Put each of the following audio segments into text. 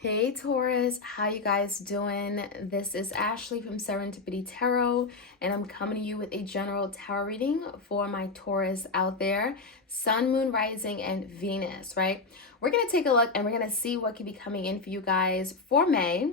Hey Taurus, how you guys doing? This is Ashley from Serendipity Tarot, and I'm coming to you with a general tarot reading for my Taurus out there, Sun, Moon, Rising, and Venus, right? We're going to take a look and we're going to see what could be coming in for you guys for May,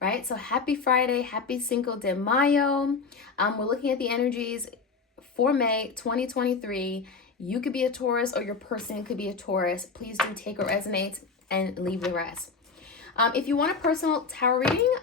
right? So happy Friday, happy Cinco de Mayo. We're looking at the energies for May 2023. You could be a Taurus or your person could be a Taurus. Please do take what resonates and leave the rest. If you want a personal tarot reading,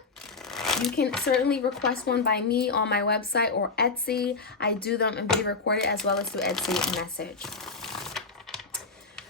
you can certainly request one by me on my website or Etsy. I do them and be recorded as well as through Etsy message.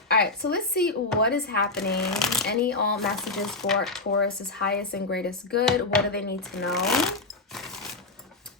All right, so let's see what is happening. Any all messages for Taurus's highest and greatest good. What do they need to know?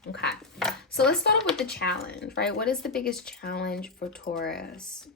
Okay, so let's start off with the challenge, right? What is the biggest challenge for Taurus?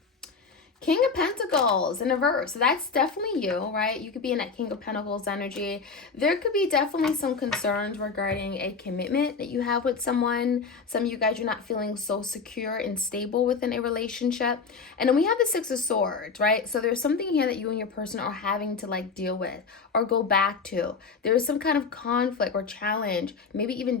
King of Pentacles in reverse. So that's definitely you, right? You could be in that King of Pentacles energy. There could be definitely some concerns regarding a commitment that you have with someone. Some of you guys, you're not feeling so secure and stable within a relationship. And then we have the Six of Swords, right? So there's something here that you and your person are having to like deal with or go back to. There's some kind of conflict or challenge, maybe even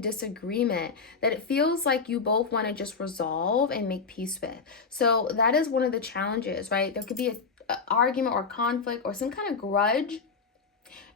disagreement that it feels like you both want to just resolve and make peace with. So that is one of the challenges, right? There could be an argument or conflict or some kind of grudge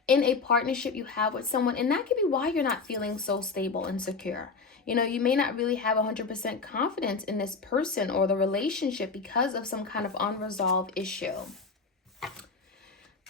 in a partnership you have with someone, and that could be why you're not feeling so stable and secure. You know, you may not really have 100% confidence in this person or the relationship because of some kind of unresolved issue.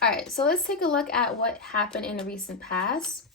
All right, so let's take a look at what happened in the recent past.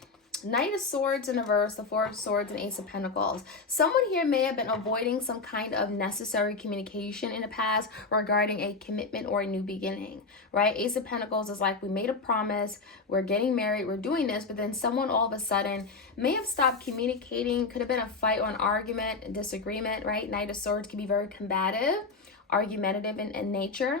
Knight of Swords in reverse, the Four of Swords, and Ace of Pentacles. Someone here may have been avoiding some kind of necessary communication in the past regarding a commitment or a new beginning, right? Ace of Pentacles is like, we made a promise, we're getting married, we're doing this, but then someone all of a sudden may have stopped communicating. Could have been a fight or an argument, a disagreement, right? Knight of Swords can be very combative, argumentative in nature.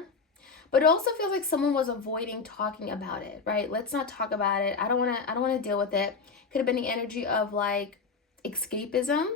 But it also feels like someone was avoiding talking about it, right? Let's not talk about it. I don't want to deal with it. Could have been the energy of like escapism,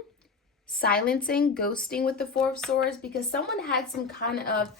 silencing, ghosting with the Four of Swords, because someone had some kind of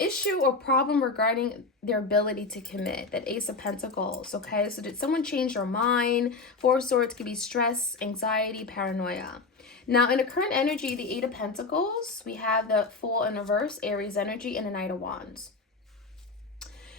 issue or problem regarding their ability to commit. That Ace of Pentacles, okay? So did someone change their mind? Four of Swords could be stress, anxiety, paranoia. Now, in the current energy, the Eight of Pentacles, we have the Fool in reverse, Aries energy, and the Knight of Wands.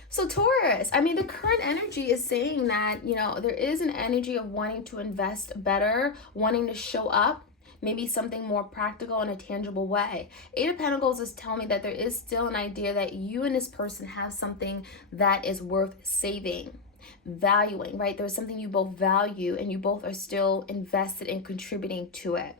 So Taurus, I mean, the current energy is saying that, you know, there is an energy of wanting to invest better, wanting to show up, maybe something more practical in a tangible way. Eight of Pentacles is telling me that there is still an idea that you and this person have something that is worth saving, valuing, right? There's something you both value and you both are still invested in contributing to it.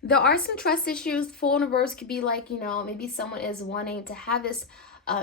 There are some trust issues. Fool in reverse could be like, you know, maybe someone is wanting to have this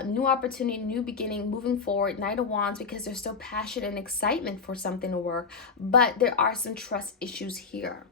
new opportunity, new beginning, moving forward. Knight of Wands, because there's still passion and excitement for something to work, but there are some trust issues here.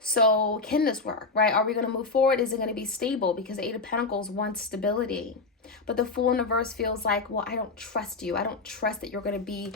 So can this work, right? Are we going to move forward? Is it going to be stable? Because the Eight of Pentacles wants stability. But the Fool in reverse feels like, well, I don't trust you. I don't trust that you're going to be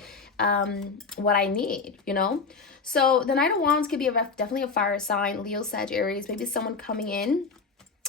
what I need, you know? So the Knight of Wands could be definitely a fire sign, Leo, Sag, Aries, maybe someone coming in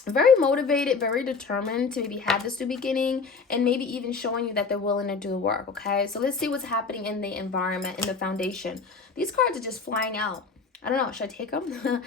very motivated, very determined to maybe have this new beginning and maybe even showing you that they're willing to do the work, okay? So let's see what's happening in the environment, in the foundation. These cards are just flying out. I don't know. Should I take them?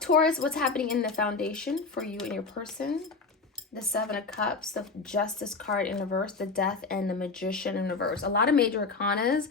Taurus, what's happening in the foundation for you and your person? The Seven of Cups, the Justice card in reverse, the Death, and the Magician in reverse. A lot of major arcanas,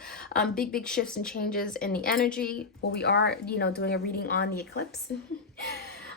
big shifts and changes in the energy. Well, we are, you know, doing a reading on the eclipse.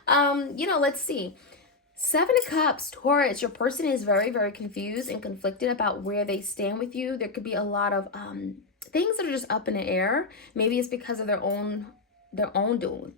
You know, let's see. Seven of Cups, Taurus, your person is very confused and conflicted about where they stand with you. There could be a lot of things that are just up in the air. Maybe it's because of their own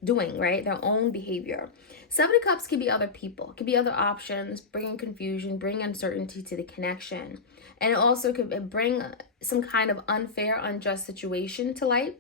doing, right? Their own behavior. Seven of Cups could be other people, could be other options, bringing confusion, bring uncertainty to the connection. And it also could bring some kind of unfair, unjust situation to light.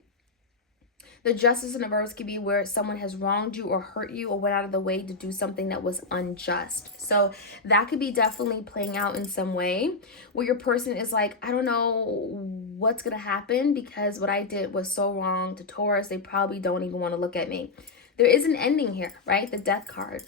The Justice in reverse could be where someone has wronged you or hurt you or went out of the way to do something that was unjust. So that could be definitely playing out in some way where your person is like, I don't know what's going to happen because what I did was so wrong to Taurus. They probably don't even want to look at me. There is an ending here, right? The Death card.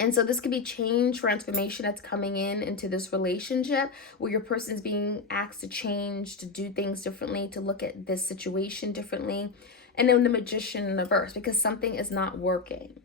And so this could be change, transformation that's coming into this relationship where your person's being asked to change, to do things differently, to look at this situation differently. And then the Magician in the verse, because something is not working.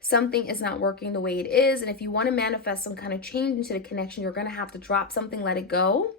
Something is not working the way it is. And if you want to manifest some kind of change into the connection, you're going to have to drop something, let it go.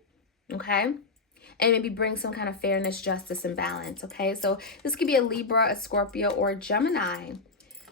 Okay? And maybe bring some kind of fairness, justice, and balance. Okay? So this could be a Libra, a Scorpio, or a Gemini.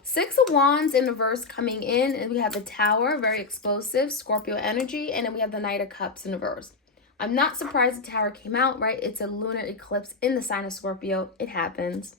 Six of Wands in reverse coming in, and we have the Tower, very explosive, Scorpio energy, and then we have the Knight of Cups in reverse. I'm not surprised the Tower came out, right? It's a lunar eclipse in the sign of Scorpio. It happens.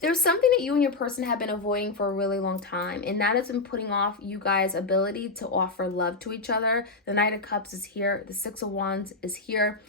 There's something that you and your person have been avoiding for a really long time, and that has been putting off you guys' ability to offer love to each other. The Knight of Cups is here. The Six of Wands is here.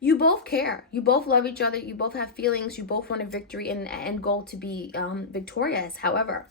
You both care. You both love each other. You both have feelings. You both want a victory and end goal to be victorious. However,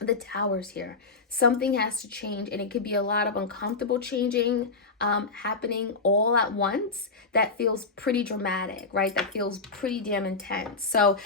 the Tower's here. Something has to change, and it could be a lot of uncomfortable changing happening all at once. That feels pretty dramatic, right? That feels pretty damn intense. So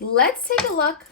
let's take a look.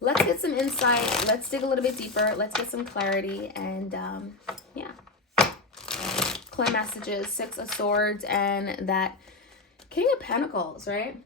Let's get some insight. Let's dig a little bit deeper. Let's get some clarity. And yeah. Clear messages, Six of Swords, and that King of Pentacles, right?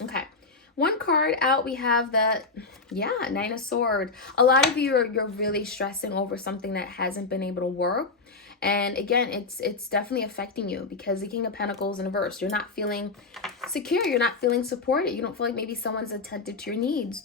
Okay, one card out, we have the, Nine of Swords. A lot of you you're really stressing over something that hasn't been able to work. And again, it's definitely affecting you because the King of Pentacles in reverse. You're not feeling secure. You're not feeling supported. You don't feel like maybe someone's attentive to your needs.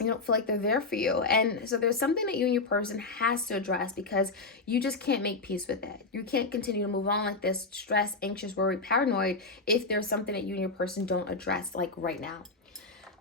You don't feel like they're there for you. And so there's something that you and your person has to address because you just can't make peace with it. You can't continue to move on like this, stressed, anxious, worried, paranoid, if there's something that you and your person don't address like right now.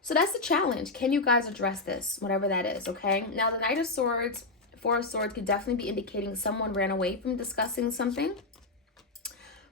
So that's the challenge. Can you guys address this, whatever that is, okay? Now, the Knight of Swords, Four of Swords could definitely be indicating someone ran away from discussing something.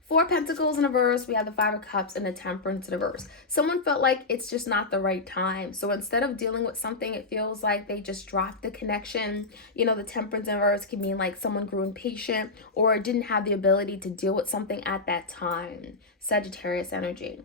Four Pentacles in reverse, we have the Five of Cups and the Temperance in reverse. Someone felt like it's just not the right time. So instead of dealing with something, it feels like they just dropped the connection. You know, the Temperance in reverse can mean like someone grew impatient or didn't have the ability to deal with something at that time. Sagittarius energy.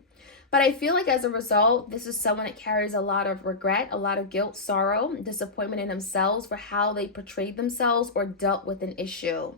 But I feel like as a result, this is someone that carries a lot of regret, a lot of guilt, sorrow, disappointment in themselves for how they portrayed themselves or dealt with an issue.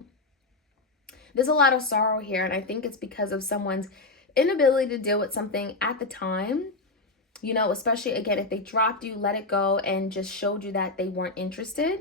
There's a lot of sorrow here, and I think it's because of someone's inability to deal with something at the time, you know, especially, again, if they dropped you, let it go, and just showed you that they weren't interested,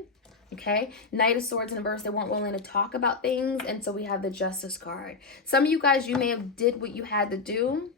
okay? Knight of Swords in reverse, they weren't willing to talk about things, and so we have the Justice card. Some of you guys, you may have did what you had to do,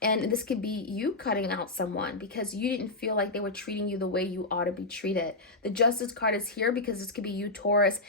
and this could be you cutting out someone because you didn't feel like they were treating you the way you ought to be treated. The Justice card is here because this could be you, Taurus,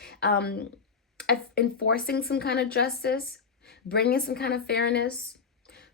enforcing some kind of justice, bringing some kind of fairness,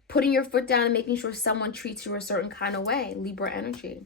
putting your foot down and making sure someone treats you a certain kind of way, Libra energy.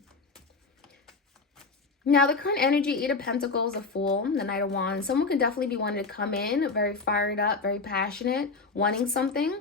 Now, the current energy, Eight of Pentacles, a Fool, the Knight of Wands. Someone could definitely be wanting to come in, very fired up, very passionate, wanting something.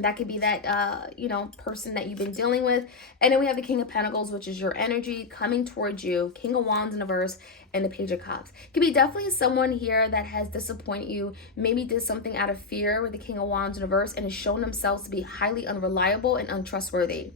That could be that, person that you've been dealing with. And then we have the King of Pentacles, which is your energy coming towards you. King of Wands in reverse and the Page of Cups. Could be definitely someone here that has disappointed you. Maybe did something out of fear with the King of Wands in reverse and has shown themselves to be highly unreliable and untrustworthy.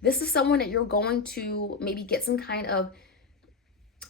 This is someone that you're going to maybe get some kind of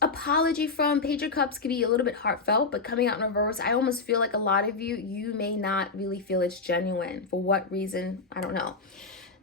apology from. Page of Cups could be a little bit heartfelt, but coming out in reverse, I almost feel like a lot of you may not really feel it's genuine. For what reason? I don't know.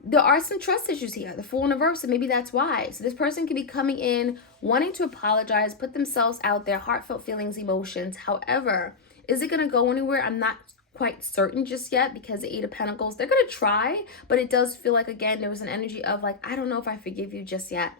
There are some trust issues here. The Fool in reverse, and maybe that's why. So this person could be coming in, wanting to apologize, put themselves out there, heartfelt feelings, emotions. However, is it going to go anywhere? I'm not quite certain just yet because the Eight of Pentacles, they're going to try, but it does feel like, again, there was an energy of like, I don't know if I forgive you just yet.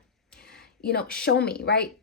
You know, show me, right?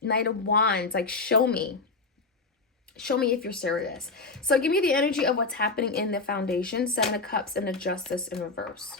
Knight of Wands, like show me if you're serious. So give me the energy of what's happening in the foundation. Seven of Cups and the Justice in reverse.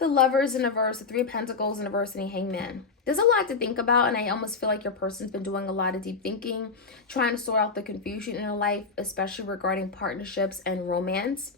The Lovers in reverse, the Three of Pentacles in reverse, and the Hangman. There's a lot to think about, and I almost feel like your person's been doing a lot of deep thinking, trying to sort out the confusion in their life, especially regarding partnerships and romance.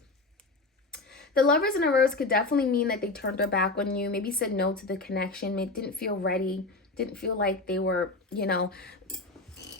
The Lovers in reverse could definitely mean that they turned their back on you, maybe said no to the connection, maybe didn't feel ready, didn't feel like they were,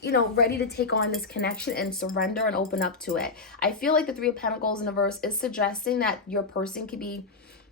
ready to take on this connection and surrender and open up to it. I feel like the Three of Pentacles in reverse is suggesting that your person could be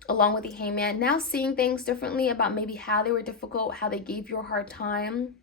along with the Hangman. Now seeing things differently about maybe how they were difficult, how they gave you a hard time,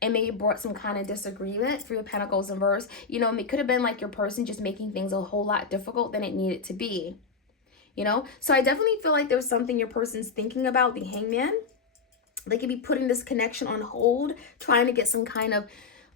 and maybe brought some kind of disagreement. Three of Pentacles in reverse. You know, it could have been like your person just making things a whole lot difficult than it needed to be. You know, so I definitely feel like there's something your person's thinking about, the Hangman. They could be putting this connection on hold, trying to get some kind of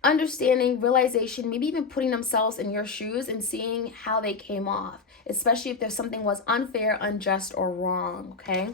understanding, realization, maybe even putting themselves in your shoes and seeing how they came off, especially if there's something was unfair, unjust, or wrong, okay?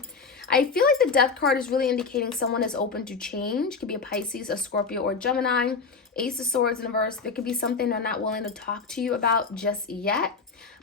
I feel like the Death card is really indicating someone is open to change. It could be a Pisces, a Scorpio, or Gemini. Ace of Swords in reverse. There could be something they're not willing to talk to you about just yet.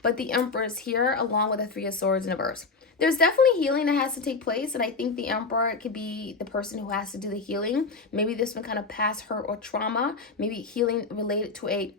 But the Emperor is here along with the Three of Swords in reverse. There's definitely healing that has to take place, and I think the Emperor could be the person who has to do the healing. Maybe this one kind of past hurt or trauma, maybe healing related to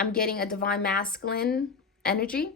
I'm getting a divine masculine energy.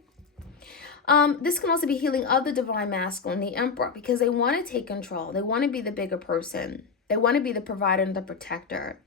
This can also be healing of the divine masculine, the Emperor, because they want to take control. They want to be the bigger person. They want to be the provider and the protector.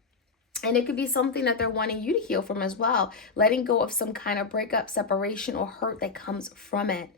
And it could be something that they're wanting you to heal from as well, letting go of some kind of breakup, separation, or hurt that comes from it.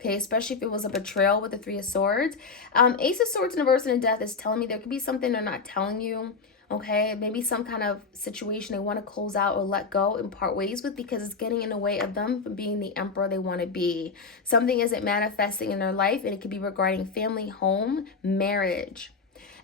Okay, especially if it was a betrayal with the Three of Swords. Ace of Swords in reverse and in death is telling me there could be something they're not telling you. Okay, maybe some kind of situation they want to close out or let go and part ways with because it's getting in the way of them from being the emperor they want to be. Something isn't manifesting in their life, and it could be regarding family, home, marriage.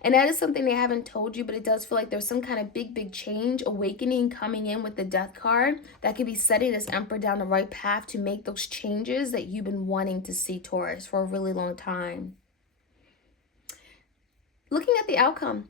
And that is something they haven't told you, but it does feel like there's some kind of big change, awakening coming in with the Death card that could be setting this Emperor down the right path to make those changes that you've been wanting to see, Taurus, for a really long time. Looking at the outcome,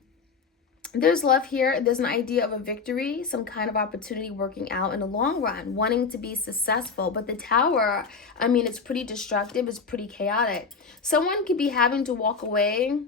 there's love here. There's an idea of a victory, some kind of opportunity working out in the long run, wanting to be successful. But the Tower, I mean, it's pretty destructive. It's pretty chaotic. Someone could be having to walk away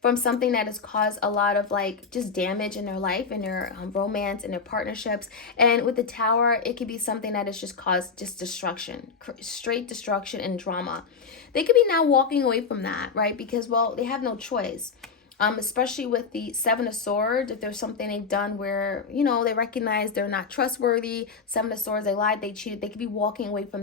from something that has caused a lot of just damage in their life, in their romance, in their partnerships. And with the Tower, it could be something that has just caused destruction, straight destruction and drama. They could be now walking away from that, right? Because, well, they have no choice. Especially with the Seven of Swords, if there's something they've done where, they recognize they're not trustworthy, Seven of Swords, they lied, they cheated, they could be walking away from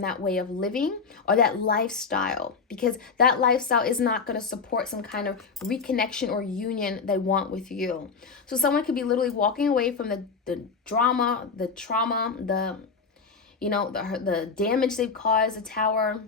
that way of living or that lifestyle, because that lifestyle is not going to support some kind of reconnection or union they want with you. So someone could be literally walking away from the drama, the trauma, the damage they've caused, the Tower,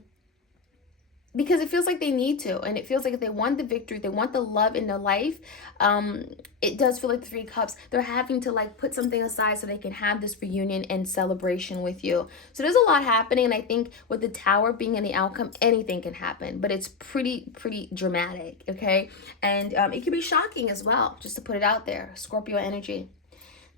because it feels like they need to, and it feels like if they want the victory, they want the love in their life, it does feel like the Three of Cups, they're having to put something aside so they can have this reunion and celebration with you. So there's a lot happening, and I think with the Tower being in the outcome, anything can happen, but it's pretty dramatic, okay? And it could be shocking as well, just to put it out there. Scorpio energy.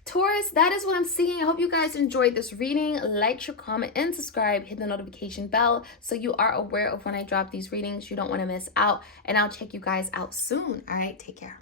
Taurus, that is what I'm seeing. I hope you guys enjoyed this reading. Like, share, comment, and subscribe. Hit the notification bell so you are aware of when I drop these readings. You don't want to miss out. And I'll check you guys out soon. All right, take care.